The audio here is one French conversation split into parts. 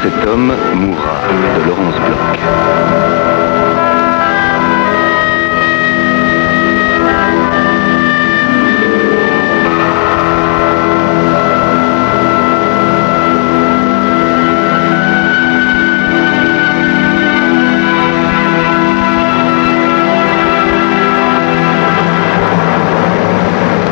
Quand cet homme mourra, de Laurence Bloch.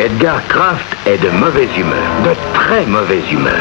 Edgar Kraft est de mauvaise humeur, de très mauvaise humeur.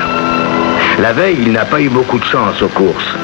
La veille, il n'a pas eu beaucoup de chance aux courses.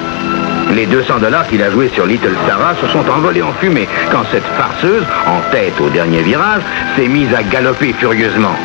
Les $200 qu'il a joués sur Little Sarah se sont envolés en fumée quand cette farceuse, en tête au dernier virage, s'est mise à galoper furieusement.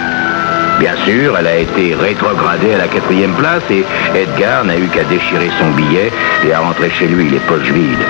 Bien sûr, elle a été rétrogradée à la 4e place et Edgar n'a eu qu'à déchirer son billet et à rentrer chez lui les poches vides.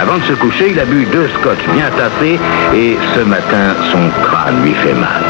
Avant de se coucher, il a bu 2 scotch bien tassés et ce matin, son crâne lui fait mal.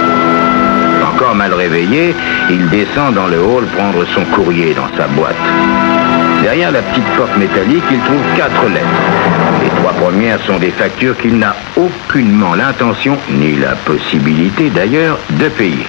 Encore mal réveillé, il descend dans le hall prendre son courrier dans sa boîte. Derrière la petite porte métallique, il trouve 4 lettres. Les 3 premières sont des factures qu'il n'a aucunement l'intention, ni la possibilité d'ailleurs, de payer.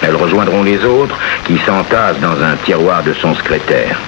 Elles rejoindront les autres qui s'entassent dans un tiroir de son secrétaire.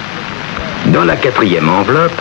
Dans la 4e enveloppe,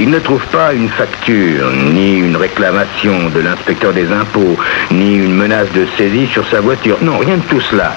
il ne trouve pas une facture, ni une réclamation de l'inspecteur des impôts, ni une menace de saisie sur sa voiture. Non, rien de tout cela.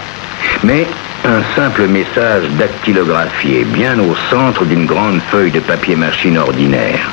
Mais un simple message dactylographié, bien au centre d'une grande feuille de papier machine ordinaire.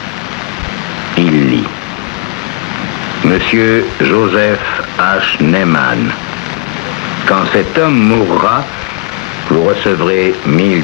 Il lit. Monsieur Joseph H. Neyman, quand cet homme mourra, vous recevrez $1000.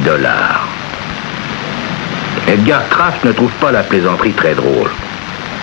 Edgar Kraft ne trouve pas la plaisanterie très drôle.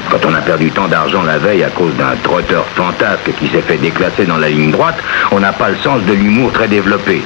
Quand on a perdu tant d'argent la veille à cause d'un trotteur fantasque qui s'est fait déclasser dans la ligne droite, on n'a pas le sens de l'humour très développé.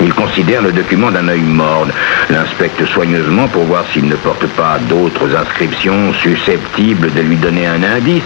Il considère le document d'un œil morne, l'inspecte soigneusement pour voir s'il ne porte pas d'autres inscriptions susceptibles de lui donner un indice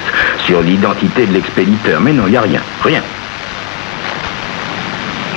sur l'identité de l'expéditeur. Mais non, il n'y a rien, rien.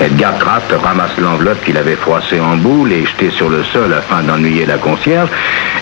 Edgar Kraft ramasse l'enveloppe qu'il avait froissée en boule et jetée sur le sol afin d'ennuyer la concierge.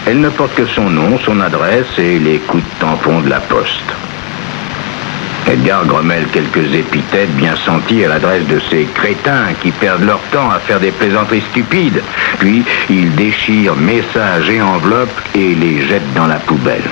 Elle ne porte que son nom, son adresse et les coups de tampon de la poste. Edgar grommelle quelques épithètes bien senties à l'adresse de ces crétins qui perdent leur temps à faire des plaisanteries stupides. Puis il déchire messages et enveloppes et les jette dans la poubelle.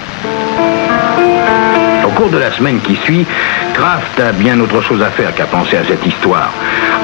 Au cours de la semaine qui suit, Kraft a bien autre chose à faire qu'à penser à cette histoire.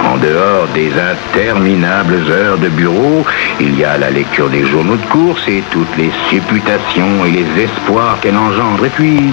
En dehors des interminables heures de bureau, il y a la lecture des journaux de course et toutes les supputations et les espoirs qu'elle engendre. Et puis,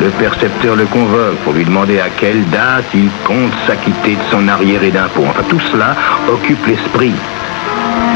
le percepteur le convoque pour lui demander à quelle date il compte s'acquitter de son arriéré d'impôt. Enfin, tout cela occupe l'esprit.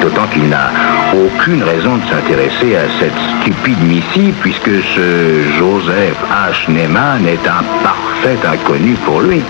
D'autant qu'il n'a aucune raison de s'intéresser à cette stupide missive puisque ce Joseph H. Neyman est un parfait inconnu pour lui.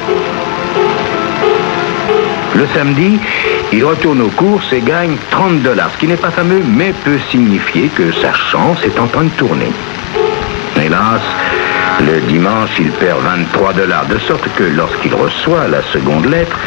Le samedi, il retourne aux courses et gagne $30, ce qui n'est pas fameux, mais peut signifier que sa chance est en train de tourner. Hélas, le dimanche, il perd $23, de sorte que lorsqu'il reçoit la seconde lettre,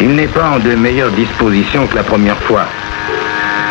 il n'est pas en de meilleures dispositions que la première fois.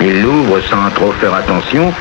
Il l'ouvre sans trop faire attention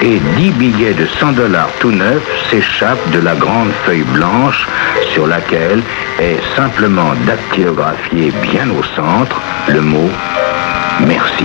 et 10 billets de $100 tout neufs s'échappent de la grande feuille blanche sur laquelle est simplement dactylographié bien au centre le mot « Merci ».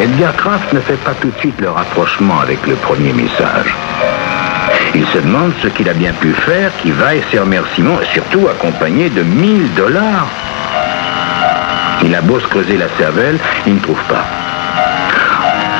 Edgar Kraft ne fait pas tout de suite le rapprochement avec le premier message. Il se demande ce qu'il a bien pu faire qui vaille ces remerciements, et surtout accompagné de $1000. Il a beau se creuser la cervelle, il ne trouve pas.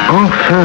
Enfin,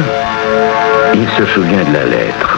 il se souvient de la lettre.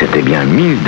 C'était bien $1000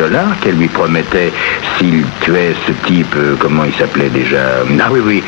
qu'elle lui promettait s'il tuait ce type, comment il s'appelait déjà? Ah oui,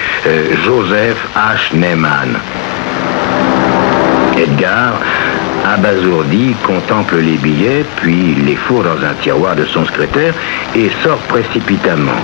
Joseph H. Neyman. Edgar, abasourdi, contemple les billets, puis les fourre dans un tiroir de son secrétaire et sort précipitamment.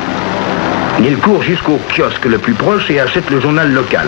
Il court jusqu'au kiosque le plus proche et achète le journal local.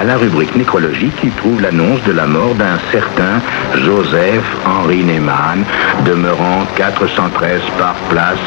À la rubrique nécrologique, il trouve l'annonce de la mort d'un certain Joseph Henry Neyman, demeurant 413 par place,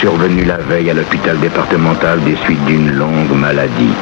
survenu la veille à l'hôpital départemental des suites d'une longue maladie.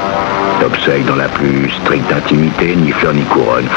Obsèque dans la plus stricte intimité, ni fleur ni couronne.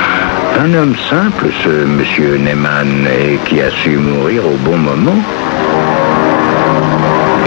Un homme simple, ce monsieur Neyman, et qui a su mourir au bon moment.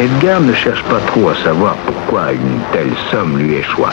Edgar ne cherche pas trop à savoir pourquoi une telle somme lui échoit.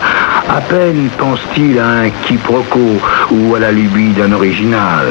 À peine pense-t-il à un quiproquo ou à la lubie d'un original.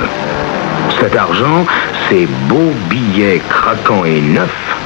Cet argent, ces beaux billets craquants et neufs,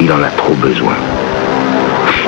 il en a trop besoin.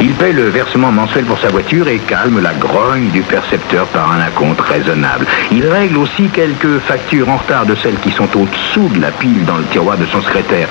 Il paie le versement mensuel pour sa voiture et calme la grogne du percepteur par un acompte raisonnable. Il règle aussi quelques factures en retard de celles qui sont au-dessous de la pile dans le tiroir de son secrétaire.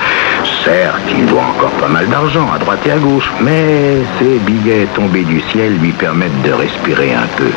Certes, il doit encore pas mal d'argent à droite et à gauche, mais ces billets tombés du ciel lui permettent de respirer un peu.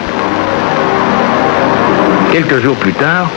Quelques jours plus tard,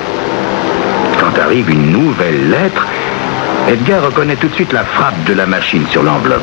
quand arrive une nouvelle lettre, Edgar reconnaît tout de suite la frappe de la machine sur l'enveloppe.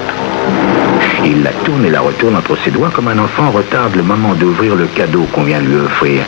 Il la tourne et la retourne entre ses doigts comme un enfant retarde le moment d'ouvrir le cadeau qu'on vient lui offrir.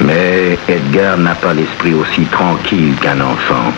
Mais Edgar n'a pas l'esprit aussi tranquille qu'un enfant.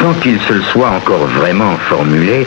Sans qu'il se le soit encore vraiment formulé,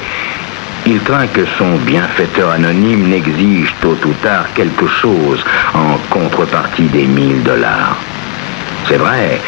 il craint que son bienfaiteur anonyme n'exige tôt ou tard quelque chose en contrepartie des $1000. C'est vrai,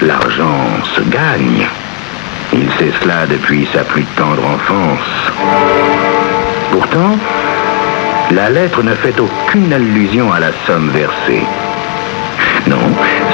l'argent se gagne. Il sait cela depuis sa plus tendre enfance. Pourtant, la lettre ne fait aucune allusion à la somme versée. Non,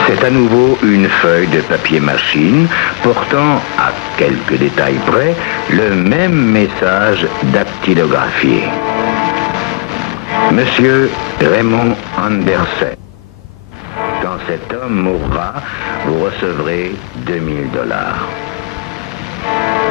c'est à nouveau une feuille de papier machine portant, à quelques détails près, le même message dactylographié. Monsieur Raymond Andersen, quand cet homme mourra, vous recevrez $2000.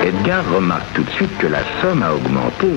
Edgar remarque tout de suite que la somme a augmenté.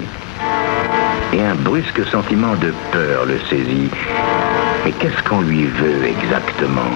Et un brusque sentiment de peur le saisit. Mais qu'est-ce qu'on lui veut exactement?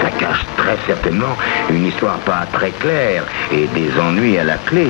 Ça cache très certainement une histoire pas très claire et des ennuis à la clé.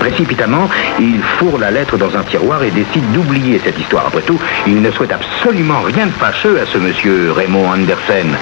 Précipitamment, il fourre la lettre dans un tiroir et décide d'oublier cette histoire. Après tout, il ne souhaite absolument rien de fâcheux à ce monsieur Raymond Andersen.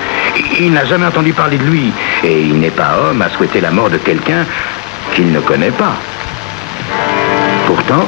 Il n'a jamais entendu parler de lui et il n'est pas homme à souhaiter la mort de quelqu'un qu'il ne connaît pas. Pourtant,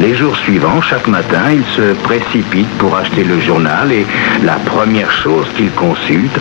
les jours suivants, chaque matin, il se précipite pour acheter le journal et la première chose qu'il consulte,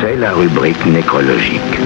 c'est la rubrique nécrologique.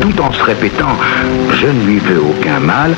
Tout en se répétant « Je ne lui veux aucun mal »,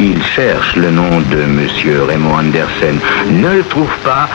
il cherche le nom de monsieur Raymond Andersen, ne le trouve pas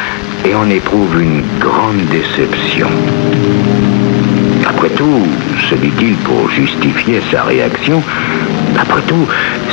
et en éprouve une grande déception. Après tout, se dit-il pour justifier sa réaction, après tout,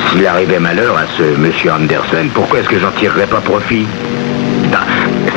s'il arrivait malheur à ce monsieur Andersen, pourquoi est-ce que j'en tirerais pas profit?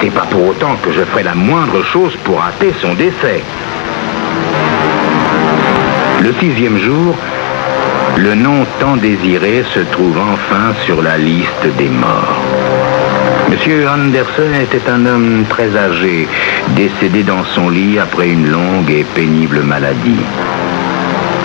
C'est pas pour autant que je ferai la moindre chose pour hâter son décès. Le 6e jour, le nom tant désiré se trouve enfin sur la liste des morts. Monsieur Andersen était un homme très âgé, décédé dans son lit après une longue et pénible maladie.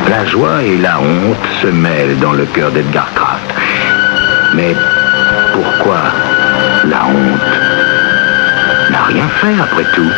La joie et la honte se mêlent dans le cœur d'Edgar Kraft. Mais pourquoi la honte? N'a rien fait après tout.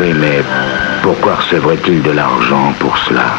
Oui, mais pourquoi recevrait-il de l'argent pour cela?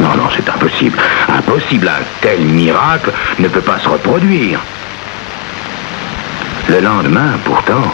Non, non, c'est impossible. Impossible, un tel miracle ne peut pas se reproduire. Le lendemain, pourtant,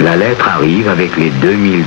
la lettre arrive avec les $2000,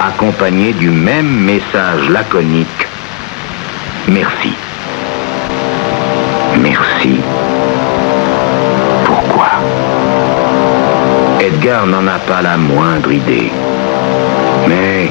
accompagnée du même message laconique. Merci. Merci. Pourquoi? Edgar n'en a pas la moindre idée. Mais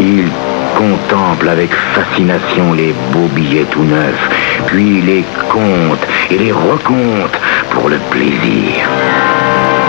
il contemple avec fascination les beaux billets tout neufs, puis les compte et les recompte pour le plaisir.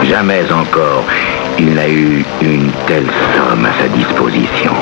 Jamais encore il n'a eu une telle somme à sa disposition.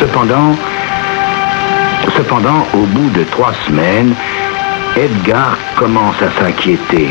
Cependant, au bout de 3 semaines, Edgar commence à s'inquiéter,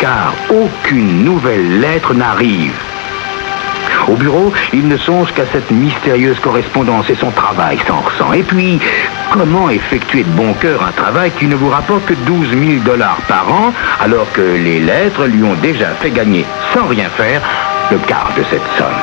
car aucune nouvelle lettre n'arrive. Au bureau, il ne songe qu'à cette mystérieuse correspondance et son travail s'en ressent. Et puis, comment effectuer de bon cœur un travail qui ne vous rapporte que $12 000 par an, alors que les lettres lui ont déjà fait gagner, sans rien faire, le quart de cette somme?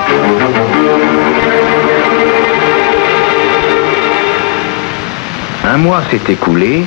Un mois s'est écoulé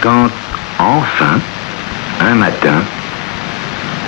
quand, enfin, un matin,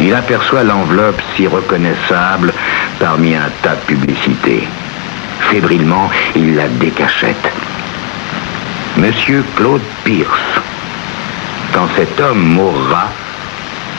il aperçoit l'enveloppe si reconnaissable parmi un tas de publicités. Fébrilement, il la décachette. Monsieur Claude Pierce. Quand cet homme mourra,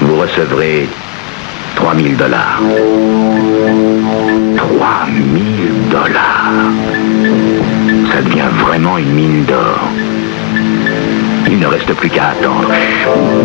vous recevrez $3000. $3000. Ça devient vraiment une mine d'or. Il ne reste plus qu'à attendre.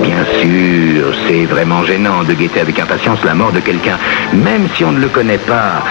Bien sûr, c'est vraiment gênant de guetter avec impatience la mort de quelqu'un, même si on ne le connaît pas.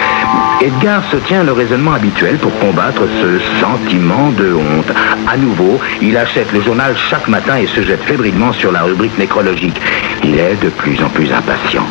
Edgar se tient le raisonnement habituel pour combattre ce sentiment de honte. À nouveau, il achète le journal chaque matin et se jette fébrilement sur la rubrique nécrologique. Il est de plus en plus impatient.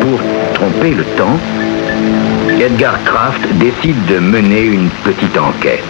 Pour tromper le temps, Edgar Kraft décide de mener une petite enquête.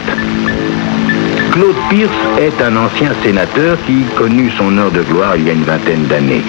Claude Pierce est un ancien sénateur qui connut son heure de gloire il y a une vingtaine d'années.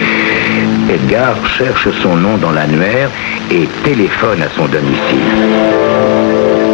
Edgar cherche son nom dans l'annuaire et téléphone à son domicile.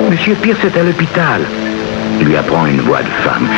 Monsieur Pierce est à l'hôpital, lui apprend une voix de femme.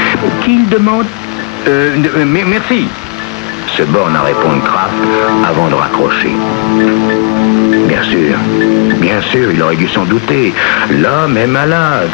Qu'il demande merci, se borne à répondre Kraft avant de raccrocher. Bien sûr, il aurait dû s'en douter. L'homme est malade.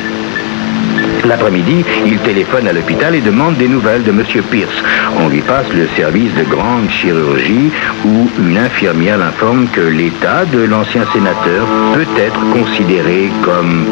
L'après-midi, il téléphone à l'hôpital et demande des nouvelles de M. Pierce. On lui passe le service de grande chirurgie où une infirmière l'informe que l'état de l'ancien sénateur peut être considéré comme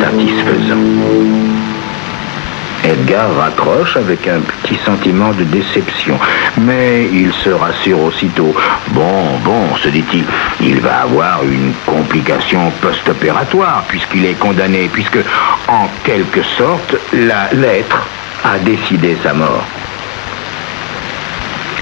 satisfaisant. Edgar raccroche avec un petit sentiment de déception, mais il se rassure aussitôt. Bon, se dit-il, il va avoir une complication post-opératoire puisqu'il est condamné, puisque, en quelque sorte, la lettre a décidé sa mort.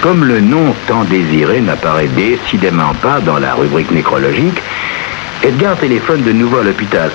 Comme le nom tant désiré n'apparaît décidément pas dans la rubrique nécrologique, Edgar téléphone de nouveau à l'hôpital,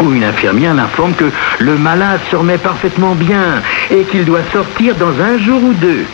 où une infirmière l'informe que le malade se remet parfaitement bien et qu'il doit sortir dans un jour ou deux.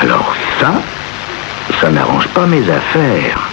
Alors ça n'arrange pas mes affaires,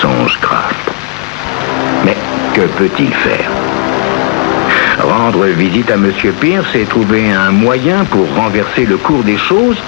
songe Kraft. Mais que peut-il faire? Rendre visite à M. Pierce et trouver un moyen pour renverser le cours des choses?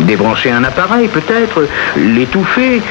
Débrancher un appareil, peut-être? L'étouffer?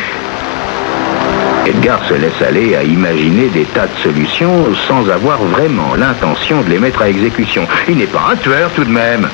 Edgar se laisse aller à imaginer des tas de solutions sans avoir vraiment l'intention de les mettre à exécution. Il n'est pas un tueur tout de même.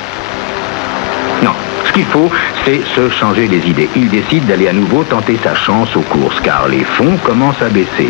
Non, ce qu'il faut, c'est se changer les idées. Il décide d'aller à nouveau tenter sa chance aux courses, car les fonds commencent à baisser.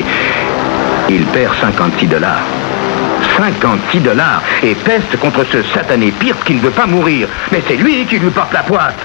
Il perd $56. $56 et peste contre ce satané Pierce qui ne veut pas mourir. Mais c'est lui qui lui porte la poisse.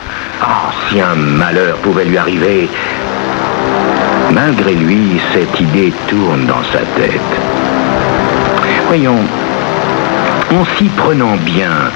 Oh, si un malheur pouvait lui arriver... Malgré lui, cette idée tourne dans sa tête. Voyons, en s'y prenant bien,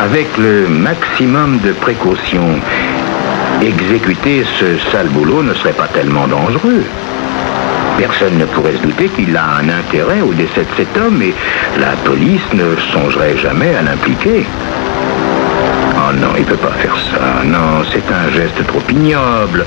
avec le maximum de précautions, exécuter ce sale boulot ne serait pas tellement dangereux. Personne ne pourrait se douter qu'il a un intérêt au décès de cet homme et la police ne songerait jamais à l'impliquer. Oh non, il ne peut pas faire ça. Non, c'est un geste trop ignoble.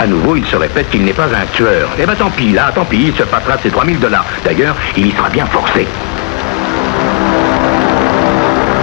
À nouveau, il se répète qu'il n'est pas un tueur. Eh ben tant pis, il se passera de ses $3000. D'ailleurs, il y sera bien forcé.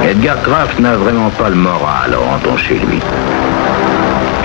Edgar Kraft n'a vraiment pas le moral en rentrant chez lui.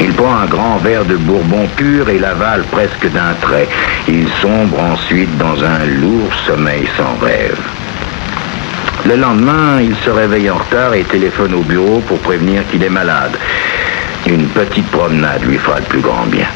Il prend un grand verre de bourbon pur et l'avale presque d'un trait. Il sombre ensuite dans un lourd sommeil sans rêve. Le lendemain, il se réveille en retard et téléphone au bureau pour prévenir qu'il est malade. Une petite promenade lui fera le plus grand bien.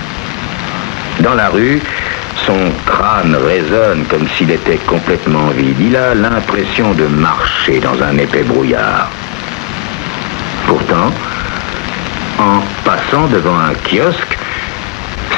Dans la rue, son crâne résonne comme s'il était complètement vide. Il a l'impression de marcher dans un épais brouillard. Pourtant, en passant devant un kiosque,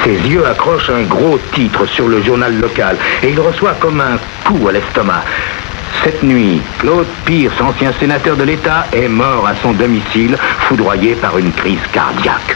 ses yeux accrochent un gros titre sur le journal local et il reçoit comme un coup à l'estomac. Cette nuit, Claude Pierce, ancien sénateur de l'État, est mort à son domicile, foudroyé par une crise cardiaque.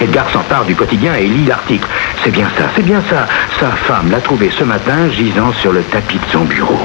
Edgar s'empare du quotidien et lit l'article. C'est bien ça. Sa femme l'a trouvé ce matin gisant sur le tapis de son bureau.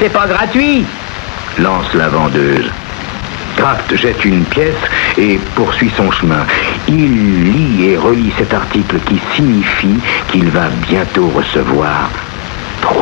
C'est pas gratuit, lance la vendeuse. Kraft jette une pièce et poursuit son chemin. Il lit et relit cet article qui signifie qu'il va bientôt recevoir $3000.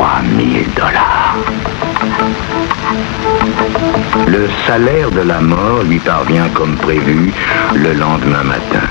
Le salaire de la mort lui parvient comme prévu le lendemain matin.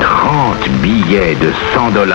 30 billets de $100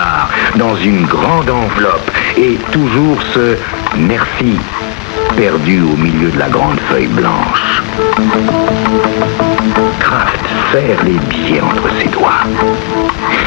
dans une grande enveloppe et toujours ce merci perdu au milieu de la grande feuille blanche. Kraft serre les billets entre ses doigts.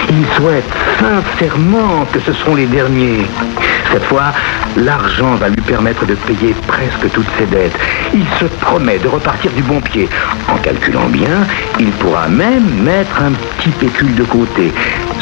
Il souhaite sincèrement que ce seront les derniers. Cette fois, l'argent va lui permettre de payer presque toutes ses dettes. Il se promet de repartir du bon pied. En calculant bien, il pourra même mettre un petit pécule de côté.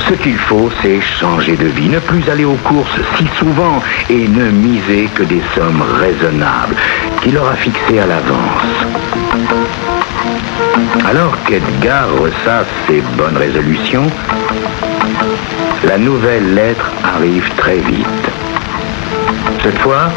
Ce qu'il faut, c'est changer de vie, ne plus aller aux courses si souvent et ne miser que des sommes raisonnables qu'il aura fixées à l'avance. Alors qu'Edgar ressasse ses bonnes résolutions, la nouvelle lettre arrive très vite. Cette fois,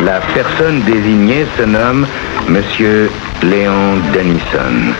la personne désignée se nomme Monsieur Léon Denison.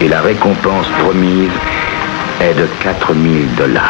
Et la récompense promise est de 4 000 $.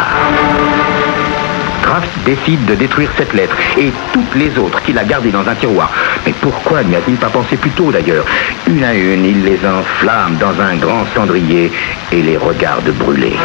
Kraft décide de détruire cette lettre et toutes les autres qu'il a gardées dans un tiroir. Mais pourquoi n'y a-t-il pas pensé plus tôt d'ailleurs? Une à une, il les enflamme dans un grand cendrier et les regarde brûler.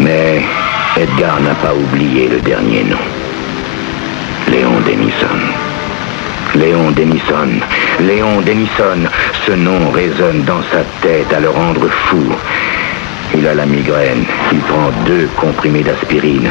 Mais Edgar n'a pas oublié le dernier nom. Léon Denison. Léon Denison. Léon Denison. Ce nom résonne dans sa tête à le rendre fou. Il a la migraine. Il prend 2 comprimés d'aspirine.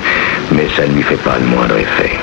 Mais ça ne lui fait pas le moindre effet.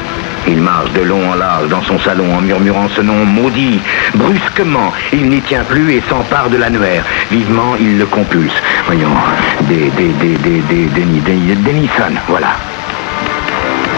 Il marche de long en large dans son salon en murmurant ce nom maudit. Brusquement, il n'y tient plus et s'empare de l'annuaire. Vivement, il le compulse. Voyons, Denison, voilà.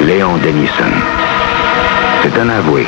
Léon Denison. C'est un avoué.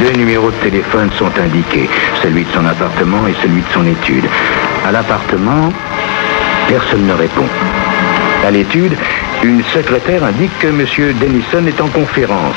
2 numéros de téléphone sont indiqués, celui de son appartement et celui de son étude. À l'appartement, personne ne répond. À l'étude, une secrétaire indique que M. Denison est en conférence.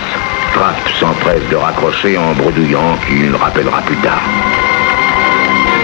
Kraft s'empresse de raccrocher en bredouillant qu'il le rappellera plus tard.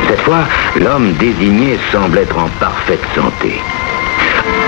Cette fois, l'homme désigné semble être en parfaite santé.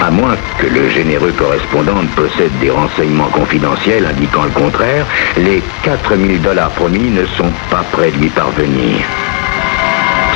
À moins que le généreux correspondant ne possède des renseignements confidentiels indiquant le contraire, les 4 000 $ promis ne sont pas près de lui parvenir.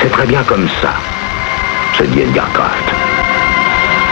C'est très bien comme ça, se dit Edgar Kraft.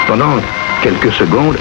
Pendant quelques secondes,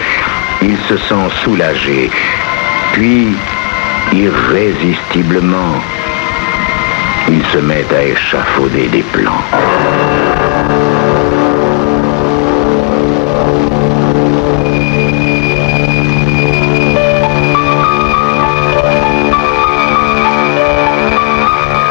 il se sent soulagé, puis, irrésistiblement, il se met à échafauder des plans.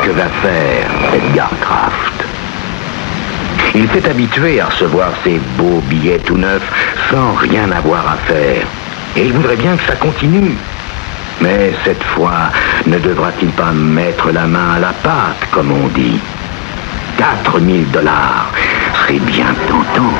Que va faire Edgar Kraft? Il s'est habitué à recevoir ces beaux billets tout neufs sans rien avoir à faire. Et il voudrait bien que ça continue. Mais cette fois, ne devra-t-il pas mettre la main à la pâte, comme on dit? 4 000 $ serait bien tentant.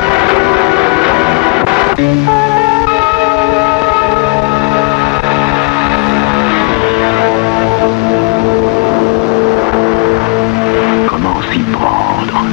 Comment s'y prendre?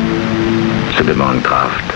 Se demande Kraft.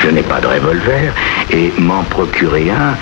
Je n'ai pas de revolver et m'en procurer un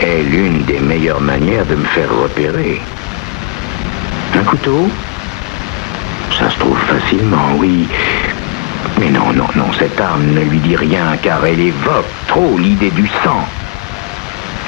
est l'une des meilleures manières de me faire repérer. Un couteau? Ça se trouve facilement, oui. Mais non, cette arme ne lui dit rien car elle évoque trop l'idée du sang.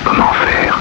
Comment faire?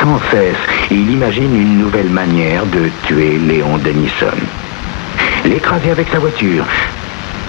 Sans cesse, il imagine une nouvelle manière de tuer Léon Denison. L'écraser avec sa voiture?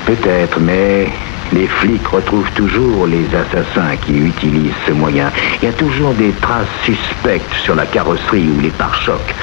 Peut-être, mais les flics retrouvent toujours les assassins qui utilisent ce moyen. Il y a toujours des traces suspectes sur la carrosserie ou les pare-chocs.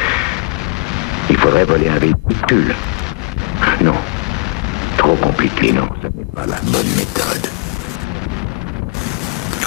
Il faudrait voler un véhicule. Non. Trop compliqué, non. Ce n'est pas la bonne méthode.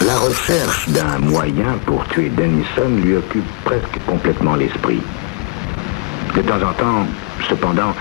La recherche d'un moyen pour tuer Denison lui occupe presque complètement l'esprit. De temps en temps, cependant,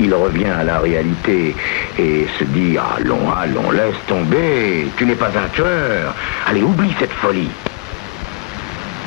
il revient à la réalité et se dit « Allons, laisse tomber, tu n'es pas un tueur. Allez, oublie cette folie. »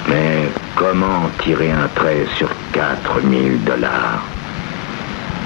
Mais comment tirer un trait sur 4 000 $?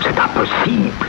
C'est impossible.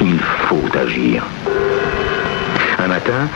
Il faut agir. Un matin,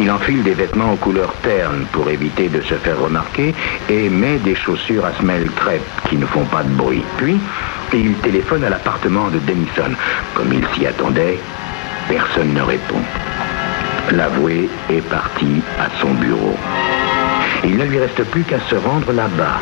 il enfile des vêtements aux couleurs ternes pour éviter de se faire remarquer et met des chaussures à semelles crêpes qui ne font pas de bruit. Puis, il téléphone à l'appartement de Denison. Comme il s'y attendait, personne ne répond. L'avoué est parti à son bureau. Il ne lui reste plus qu'à se rendre là-bas.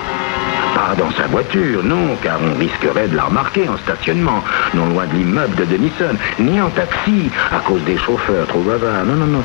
Pas dans sa voiture, non, car on risquerait de la remarquer en stationnement, non loin de l'immeuble de Denison, ni en taxi, à cause des chauffeurs trop bavards. Non, non, non.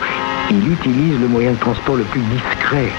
Il utilise le moyen de transport le plus discret,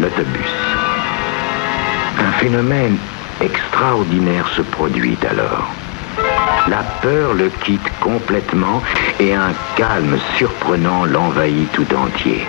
l'autobus. Un phénomène extraordinaire se produit alors. La peur le quitte complètement et un calme surprenant l'envahit tout entier.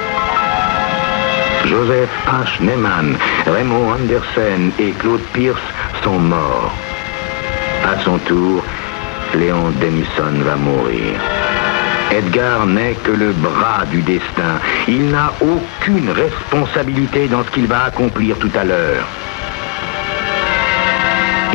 Joseph H. Neyman, Raymond Anderson et Claude Pierce sont morts. À son tour, Léon Denison va mourir. Edgar n'est que le bras du destin. Il n'a aucune responsabilité dans ce qu'il va accomplir tout à l'heure.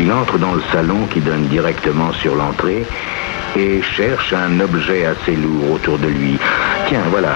Il entre dans le salon qui donne directement sur l'entrée et cherche un objet assez lourd autour de lui. Tiens, voilà.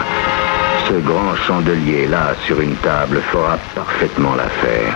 Ce grand chandelier là sur une table fera parfaitement l'affaire.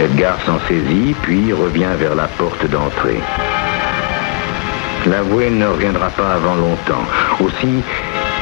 Edgar s'en saisit puis revient vers la porte d'entrée. L'avoué ne reviendra pas avant longtemps. Aussi,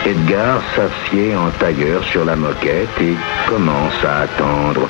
Edgar s'assied en tailleur sur la moquette et commence à attendre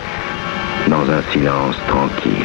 dans un silence tranquille.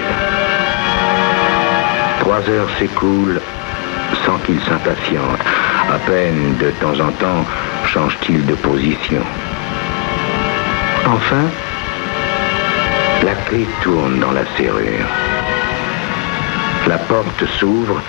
3 heures s'écoulent sans qu'il s'impatiente. À peine de temps en temps change-t-il de position. Enfin, la clé tourne dans la serrure. La porte s'ouvre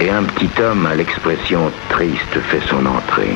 et un petit homme à l'expression triste fait son entrée.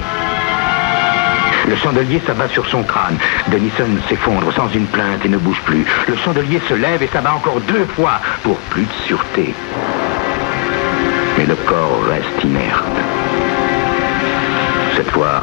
Le chandelier s'abat sur son crâne. Denison s'effondre sans une plainte et ne bouge plus. Le chandelier se lève et s'abat encore 2 fois pour plus de sûreté. Mais le corps reste inerte. Cette fois,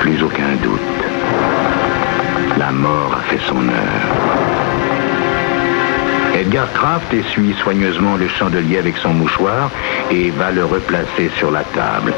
plus aucun doute. La mort a fait son heure. Edgar Kraft essuie soigneusement le chandelier avec son mouchoir et va le replacer sur la table.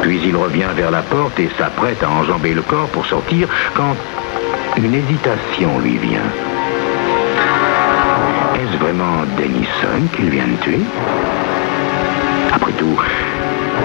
Puis il revient vers la porte et s'apprête à enjamber le corps pour sortir quand une hésitation lui vient. Est-ce vraiment Denison qu'il vient de tuer? Après tout,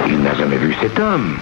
il n'a jamais vu cet homme.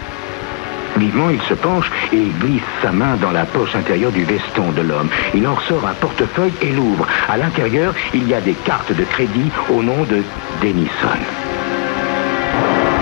Vivement, il se penche et glisse sa main dans la poche intérieure du veston de l'homme. Il en ressort un portefeuille et l'ouvre. À l'intérieur, il y a des cartes de crédit au nom de Denison.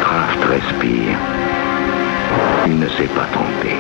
Kraft respire. Il ne s'est pas trompé.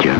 Tiens.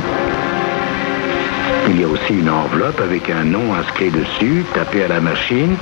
Il y a aussi une enveloppe avec un nom inscrit dessus, tapé à la machine.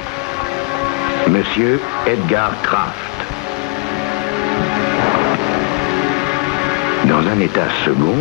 Monsieur Edgar Kraft. Dans un état second,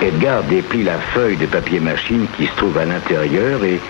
Edgar déplie la feuille de papier machine qui se trouve à l'intérieur et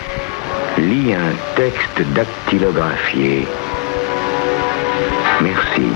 lit un texte dactylographié. Merci.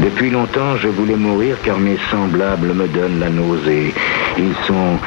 Depuis longtemps, je voulais mourir car mes semblables me donnent la nausée. Ils sont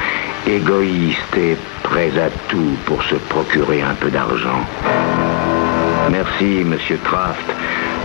égoïstes et prêts à tout pour se procurer un peu d'argent. Merci, Monsieur Kraft,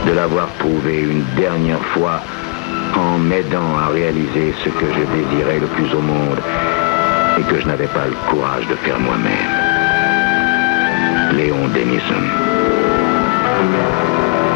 de l'avoir prouvé une dernière fois en m'aidant à réaliser ce que je désirais le plus au monde et que je n'avais pas le courage de faire moi-même. Léon Denison.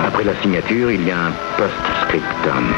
Après la signature, il y a un post-scriptum.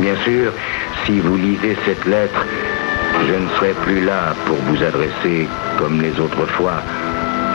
Bien sûr, si vous lisez cette lettre, je ne serai plus là pour vous adresser, comme les autres fois,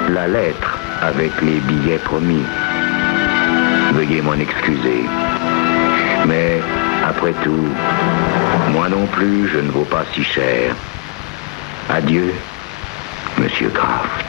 la lettre avec les billets promis. Veuillez m'en excuser. Mais, après tout, moi non plus, je ne vaux pas si cher. Adieu, Monsieur Kraft.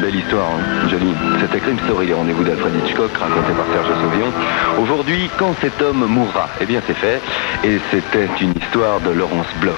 Belle histoire, hein, jolie. C'était Crime Story, les rendez-vous d'Alfred Hitchcock, raconté par Serge Sauvion. Aujourd'hui, quand cet homme mourra, eh bien c'est fait. Et c'était une histoire de Laurence Bloch.